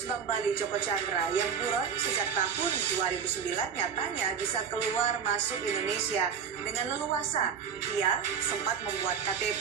Kasus Bank Bali Joko Chandra yang buron sejak tahun 2009 nyatanya bisa keluar masuk Indonesia dengan leluasa. Ia sempat membuat KTP,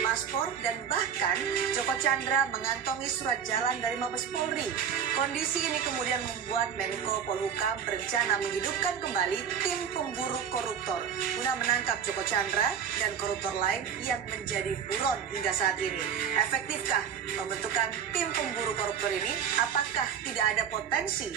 paspor, dan bahkan Joko Chandra mengantongi surat jalan dari Mabes Polri. Kondisi ini kemudian membuat Menko Polhukam berencana menghidupkan kembali tim pemburu koruptor guna menangkap Joko Chandra dan koruptor lain yang menjadi buron hingga saat ini. Efektifkah pembentukan tim pemburu koruptor ini? Apakah tidak ada potensi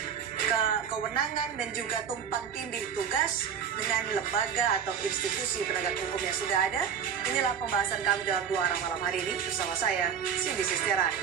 kewenangan dan juga tumpang tindih tugas dengan lembaga atau institusi penegak hukum yang sudah ada? Inilah pembahasan kami dalam Dua Arah malam hari ini bersama saya, Cindy Sistiarani.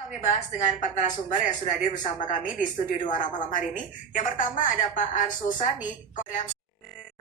Kami bahas dengan 4 narasumber yang sudah hadir bersama kami di studio Dua Arah malam hari ini. Yang pertama ada Pak Arsul Sani, Korea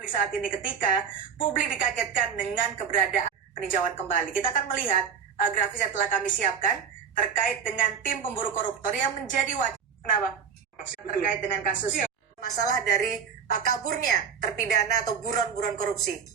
saat ini ketika publik dikagetkan dengan keberadaan peninjauan kembali. Kita akan melihat grafis yang telah kami siapkan terkait dengan tim pemburu koruptor yang menjadi wajib. Kenapa? Terkait dengan kasus masalah dari kaburnya terpidana atau buron-buron korupsi.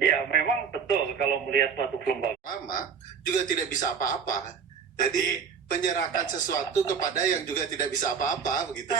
Ya, memang betul kalau melihat suatu lembaga. Lama juga tidak bisa apa-apa. Jadi penyerahkan sesuatu kepada yang juga tidak bisa apa-apa begitu.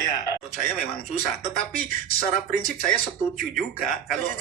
Ya, menurut saya memang susah. Tetapi secara prinsip saya setuju juga kalau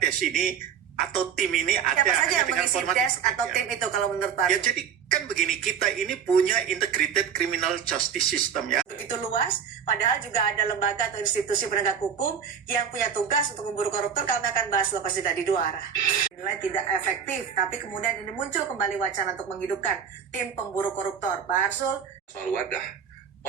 tes ini atau tim ini ada. Siapa saja yang mengisi tes atau tim itu kalau menurut Pak? Ya, jadi kan begini, kita ini punya integrated criminal justice system ya. Begitu luas, padahal juga ada lembaga atau institusi penegak hukum yang punya tugas untuk memburu koruptor. Kami akan bahas lepas jeda di Dua Arah. Nilai tidak efektif, tapi kemudian ini muncul kembali wacana untuk menghidupkan tim pemburu koruptor. Pak Arsul, soal wadah,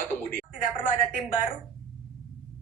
kemudian tidak perlu ada tim baru?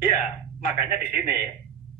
Ya, makanya di sini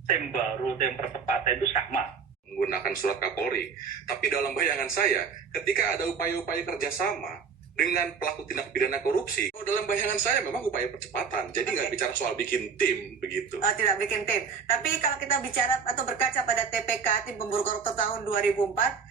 tim baru, tim percepatan itu sama. Menggunakan surat Kapolri. Tapi dalam bayangan saya, ketika ada upaya-upaya kerjasama dengan pelaku tindak pidana korupsi, dalam bayangan saya memang upaya percepatan. Jadi nggak bicara soal bikin tim begitu. Tidak bikin tim. Tapi kalau kita bicara atau berkaca pada TPK, tim pemburu koruptor tahun 2004,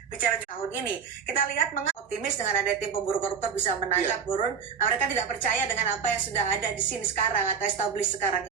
bicara tahun ini, kita lihat mengapa optimis dengan ada tim pemburu koruptor bisa menangkap buron. Mereka tidak percaya dengan apa yang sudah ada di sini sekarang atau established sekarang.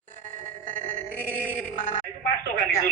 Itu masuk kan itu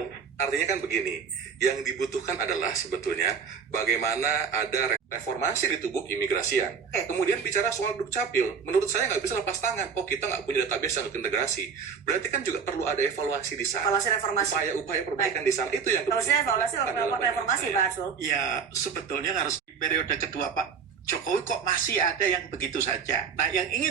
loh. Artinya kan begini, yang dibutuhkan adalah sebetulnya bagaimana ada reformasi di tubuh keimigrasian. Kemudian bicara soal dukcapil, menurut saya nggak bisa lepas tangan. Oh, kita nggak punya database yang terintegrasi. Berarti kan juga perlu ada evaluasi di sana. Evaluasi reformasi. Upaya-upaya perbaikan di sana itu yang evaluasi reformasi, Pak Arsul. Ya, sebetulnya harus di periode kedua Pak Jokowi kok masih ada yang begitu saja. Nah, yang ingin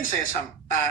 saya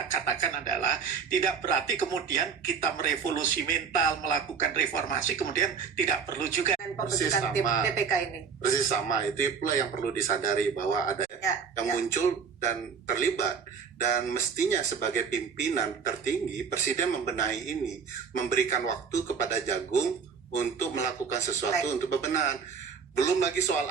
katakan adalah tidak berarti kemudian kita merevolusi mental, melakukan reformasi, kemudian tidak perlu juga. Persis sama, TPK ini. persis sama. Itu pula yang perlu disadari bahwa ada yang muncul dan terlibat. Dan mestinya sebagai pimpinan tertinggi, Presiden membenahi ini, memberikan waktu kepada Jagung untuk melakukan sesuatu untuk bebenah. Belum lagi soal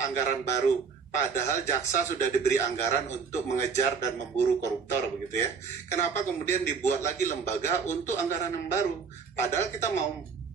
anggaran baru. Padahal jaksa sudah diberi anggaran untuk mengejar dan memburu koruptor begitu ya. Kenapa kemudian dibuat lagi lembaga untuk anggaran yang baru? Padahal kita mau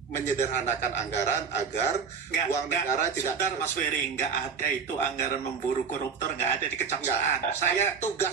menyederhanakan anggaran agar uang negara tidak. Sebentar Mas Ferry, nggak ada itu anggaran memburu koruptor, nggak ada di kejaksaan.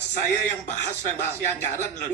Saya yang bahas revisi anggaran loh.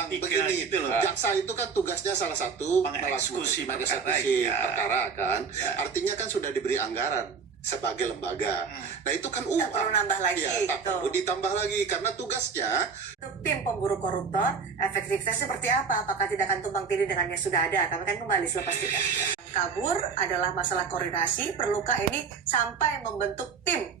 Begini, gitu loh. Jaksa itu kan tugasnya salah satu mengeksekusi perkara kan. Artinya kan sudah diberi anggaran sebagai lembaga. Nah itu kan tak perlu nambah lagi tak perlu ditambah lagi karena tugasnya. Untuk tim pemburu koruptor efektivitasnya seperti apa? Apakah tidak akan tumpang tindih dengan yang sudah ada? Kami akan kembali selepas jeda. Kabur adalah masalah koordinasi. Perlukah ini sampai membentuk tim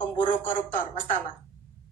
pemburu koruptor, Mas Tama?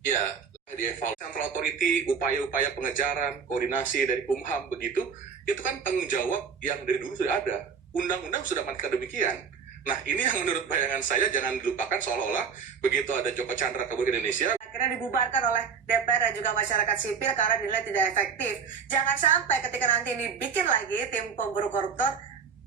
Ya, di evaluasi Central Authority, upaya-upaya pengejaran, koordinasi dari Kumham begitu, itu kan tanggung jawab yang dari dulu sudah ada. Undang-undang sudah mengatur demikian. Nah, ini yang menurut bayangan saya jangan dilupakan seolah-olah begitu ada Joko Chandra kabur ke Indonesia. Akhirnya dibubarkan oleh DPR dan juga masyarakat sipil karena dinilai tidak efektif. Jangan sampai ketika nanti dibikin lagi tim pemburu koruptor,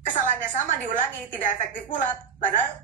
kesalahannya sama diulangi, tidak efektif pula. Padahal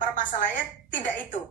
permasalahannya tidak itu.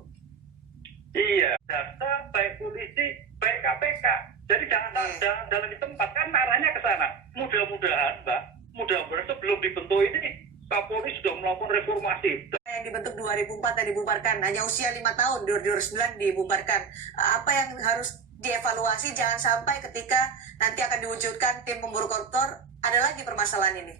Iya, jaksa, baik polisi, baik KPK. Jadi jangan jalan di tempat, kan arahnya ke sana. Mudah-mudahan, Mbak, mudah-mudahan sebelum dibentuk ini, Kapolri sudah melakukan reformasi. Yang dibentuk 2004 dan dibubarkan, hanya usia 5 tahun, 2009 dibubarkan. Apa yang harus dievaluasi, jangan sampai ketika nanti akan diwujudkan tim pemburu koruptor, ada lagi permasalahan ini.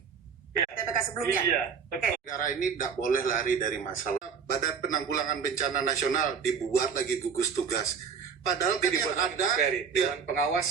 TPK sebelumnya. Iya, Negara ini tidak boleh lari dari masalah. Badan Penanggulangan Bencana Nasional dibuat lagi gugus tugas. Padahal kan yang dibuat lagi ada Mas Ferry, Dewan Pengawas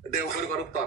Dewan Koruptor.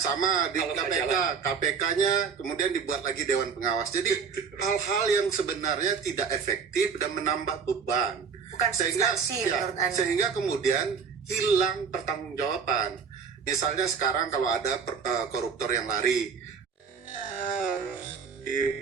sama di Kalau nggak KPK, jalan. KPK-nya kemudian dibuat lagi Dewan Pengawas. Jadi hal-hal yang sebenarnya tidak efektif dan menambah beban. Bukan substansi menurut Anda. Sehingga kemudian hilang pertanggungjawaban. Misalnya sekarang kalau ada koruptor yang lari,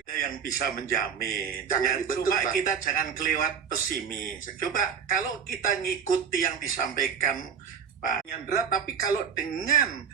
yang bisa menjamin. Jangan dibentuk, Cuma Pak. kita jangan kelewat pesimis. Coba kalau kita ngikuti yang disampaikan Pak Nyandra, tapi kalau dengan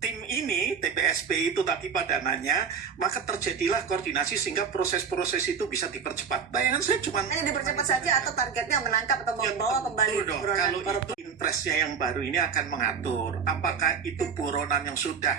tim ini TPSP itu tadi padanannya, maka terjadilah koordinasi sehingga proses-proses itu bisa dipercepat. Bayangan saya cuma Hanya dipercepat saja atau targetnya menangkap atau membawa kembali dong. buronan Kalau koruptor? itu impresnya yang baru ini akan mengatur apakah itu buronan yang sudah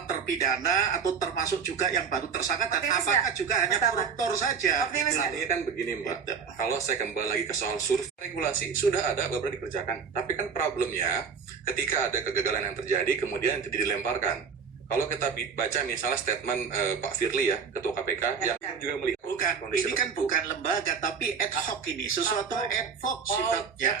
terpidana atau termasuk juga yang baru tersangka, dan Optimis apakah nggak? juga hanya Pertama. koruptor saja. Optimis nggak? Ini kan begini Mbak, Gitu. kalau saya kembali lagi ke soal survei, regulasi sudah ada beberapa dikerjakan. Tapi kan problemnya ketika ada kegagalan yang terjadi kemudian itu dilemparkan. Kalau kita baca misalnya statement Pak Firly ya, Ketua KPK, yang juga melihat Bukan, kondisi ini kan tertentu. bukan lembaga tapi ad hoc ini, sesuatu ad hoc Soal sifatnya. ad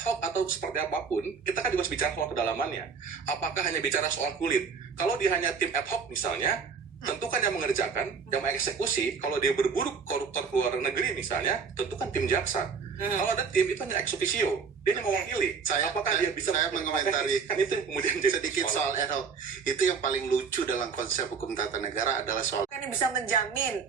hoc atau seperti apapun, kita kan juga harus bicara soal kedalamannya. Apakah hanya bicara soal kulit? Kalau dia hanya tim ad hoc misalnya, tentu kan yang mengerjakan, yang mengeksekusi, kalau dia berburu koruptor ke luar negeri misalnya, tentu kan tim jaksa. Kalau ada tim itu hanya ex officio, dia hanya mewakili. Apakah dia bisa saya mengomentari kan itu yang kemudian jadi sedikit soal ad hoc. Itu yang paling lucu dalam konsep hukum tata negara adalah soal Kan yang bisa menjamin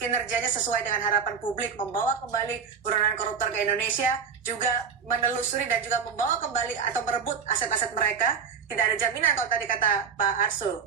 kinerjanya sesuai dengan harapan publik, membawa kembali buronan koruptor ke Indonesia, juga menelusuri dan juga membawa kembali atau merebut aset-aset mereka. Tidak ada jaminan kalau tadi kata Pak Arsul.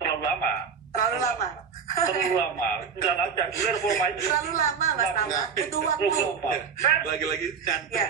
Terlalu lama. Terlalu lama. Terlalu lama. Jalan aja dulu reforma itu. Terlalu lama, Mas Tama. Butuh waktu. Terlalu lama. Kan lagi-lagi Dan Ya,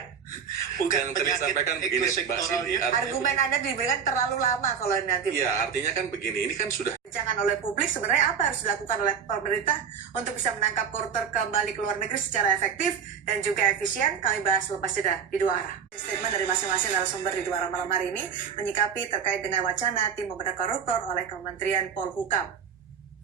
bukan yang tadi penyakit disampaikan begini Mbak ekosektoralnya. Cindy, artinya argumen Anda diberikan terlalu lama kalau nanti iya, artinya kan begini, ini kan sudah jangan oleh publik. Sebenarnya apa harus dilakukan oleh pemerintah untuk bisa menangkap koruptor kembali ke luar negeri secara efektif dan juga efisien? Kami bahas lepas jeda di Dua Arah. Statement dari masing-masing narasumber di Dua Arah malam hari ini menyikapi terkait dengan wacana tim pemberantasan koruptor oleh Kementerian Polhukam.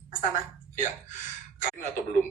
Mas Tama. ya, kami atau belum.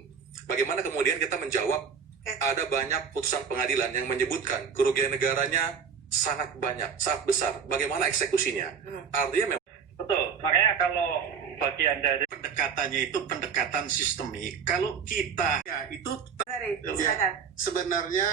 Bagaimana kemudian kita menjawab ada banyak putusan pengadilan yang menyebutkan kerugian negaranya sangat banyak, sangat besar. Bagaimana eksekusinya? Artinya memang betul. Makanya kalau bagian dari Pendekatannya itu pendekatan sistemik. Kalau kita ya itu Mari, silakan. sebenarnya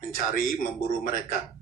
mencari, memburu mereka.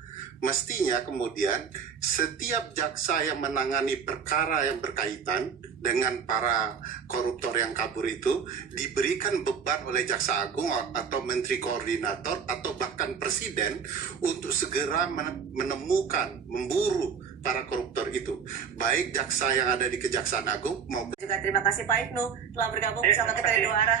Mestinya kemudian setiap jaksa yang menangani perkara yang berkaitan dengan para koruptor yang kabur itu diberikan beban oleh Jaksa Agung atau Menteri Koordinator atau bahkan Presiden untuk segera menemukan, memburu para koruptor itu. Baik jaksa yang ada di Kejaksaan Agung maupun Juga terima kasih Pak Ibnu telah bergabung bersama kita di Dua Arah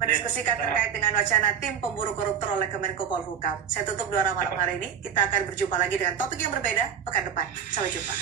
mendiskusikan terkait dengan wacana tim pemburu koruptor oleh Kemenko Polhukam. Saya tutup Dua Arah malam hari ini. Kita akan berjumpa lagi dengan topik yang berbeda pekan depan. Sampai jumpa.